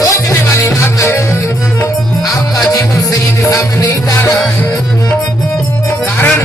सोचने वाली बात है। आपका जीवन सही दिशा में नहीं जा रहा है, कारण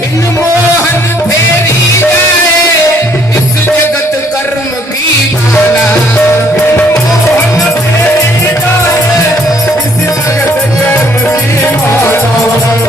बिन मोहन फेरी जाए इस जगत कर्म की माला।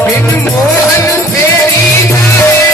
बिन मोहन फेरी जाए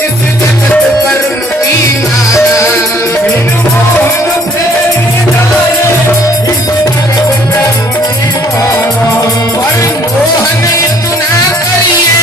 इस जगत कर्म की माला। और मोहन इतना करिए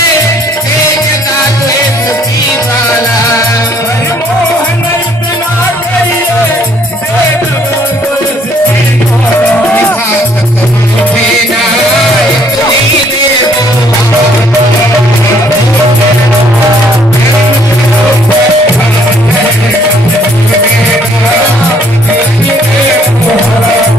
तेज का द्वेष की माला।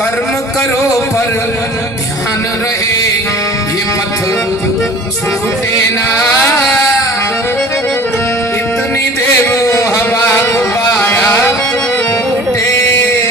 कर्म करो पर ध्यान रहे ये पथ छूटे ना। इतनी देव हवा गुब्बारा फूटे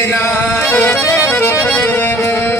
ना।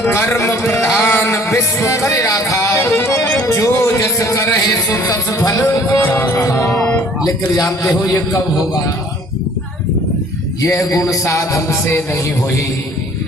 कर्म प्रधान विश्व कर राखा जो जस करे सो तस फल। लेकिन जानते हो ये कब होगा? यह गुण साधन से नहीं होई।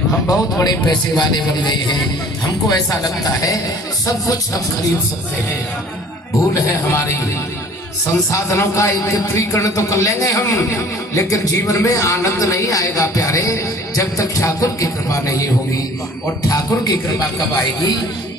हम बहुत बड़े पैसे वाले बन गए हैं, हमको ऐसा लगता है सब कुछ हम खरीद सकते हैं। भूल है हमारी। संसाधनों का एकत्रीकरण तो कर लेंगे हम, लेकिन जीवन में आनंद नहीं आएगा प्यारे जब तक ठाकुर की कृपा नहीं होगी। और ठाकुर की कृपा कब आएगी?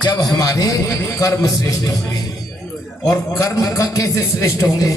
जब हमारे कर्म श्रेष्ठ होंगे। और कर्म का कैसे श्रेष्ठ होंगे?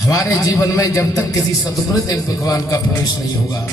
हमारे जीवन में जब तक किसी सद्गुरुदेव भगवान का प्रवेश नहीं होगा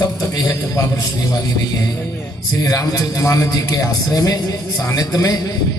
तब तक यह कृपा बरसने वाली नहीं है। श्री रामचरितमानस जी के आश्रय में, सानिध्य में,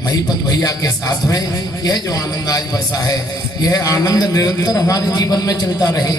महिपत भैया के साथ में यह जो आनंद आज बरसा है, यह आनंद निरंतर हमारे जीवन में चलता रहे,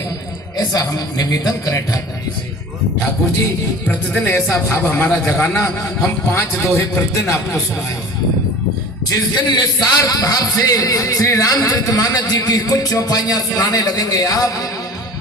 ऐसा हम निवेदन करें ठाकुर जी से। ठाकुर जी प्रतिदिन ऐसा भाव हमारा जगाना, हम 5 दोहे प्रतिदिन आपको सुनाए। जिस दिन निस्वार्थ भाव से श्री रामचरितमानस जी की कुछ चौपाइयां सुनाने लगेंगे आप,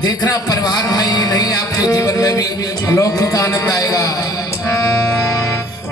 देखना परिवार में ही नहीं आपके जीवन में भी अलौकिक आनंद आएगा।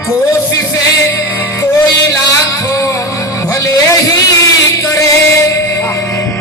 कोशिशें कोई लाखों भले ही करे,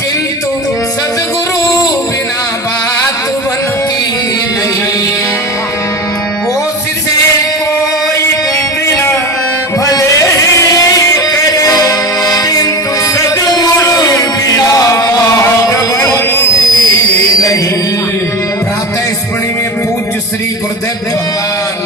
किंतु सद्गुरु बिना बात बनती नहीं। कोशिशें कोई बिना भले ही करे, किंतु सद्गुरु बिना बात बनती नहीं। प्रातः स्मरणी में पूज्य श्री गुरुदेव भगवान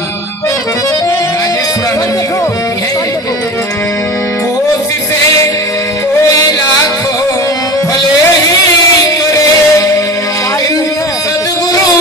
राजेश्वरानंद जी की है। कोशिशें कोई लाखों भले ही करे, किंतु सद्गुरु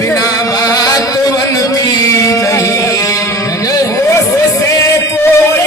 बिना बात बनती नहीं। कोशिशें कोई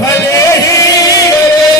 भले ही करे,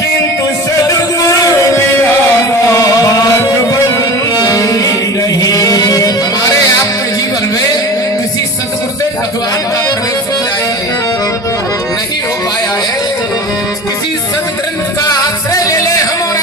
किंतु सद्गुरु बिना बात बनती नहीं। हमारे आपके जीवन में किसी सद्गुरुदेव भगवान का प्रवेश हो जाए, नहीं हो पाया है। किसी सदग्रंथ का आश्रय ले ले हम, और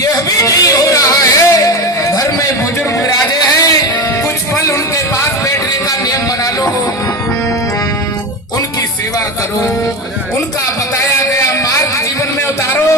यह भी नहीं हो रहा है। घर में बुजुर्ग विराजे हैं, कुछ पल उनके पास बैठने का नियम बना लो, उनकी सेवा करो, उनका बताया गया मार्ग जीवन में उतारो।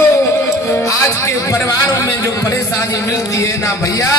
आज के परिवारों में जो परेशानी मिलती है ना भैया,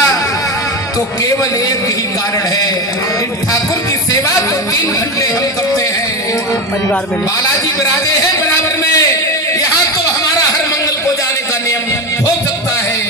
तो केवल एक ही कारण है, इन ठाकुर की सेवा तो 3 घंटे हम करते हैं। परिवार में बालाजी विराजे हैं बराबर में, यहाँ तो हमारा हर मंगल को जाने का नियम हो सकता है,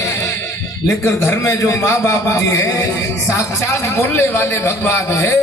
लेकिन घर में जो माँ बाप जी हैं, साक्षात बोलने वाले भगवान है,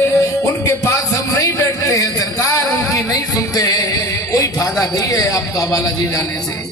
उनके पास हम नहीं बैठते हैं। सरकार उनकी नहीं सुनते हैं, कोई फायदा नहीं है आपका बालाजी जाने से।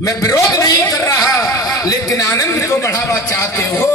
मैं विरोध नहीं कर रहा, लेकिन आनंद को बढ़ावा चाहते हो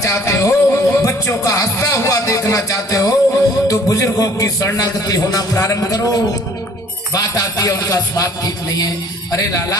चाहते हो, बच्चों का हंसता हुआ देखना चाहते हो, तो बुजुर्गों की शरणागति होना प्रारंभ करो। बात आती है उनका स्वाद ठीक नहीं है, अरे लाला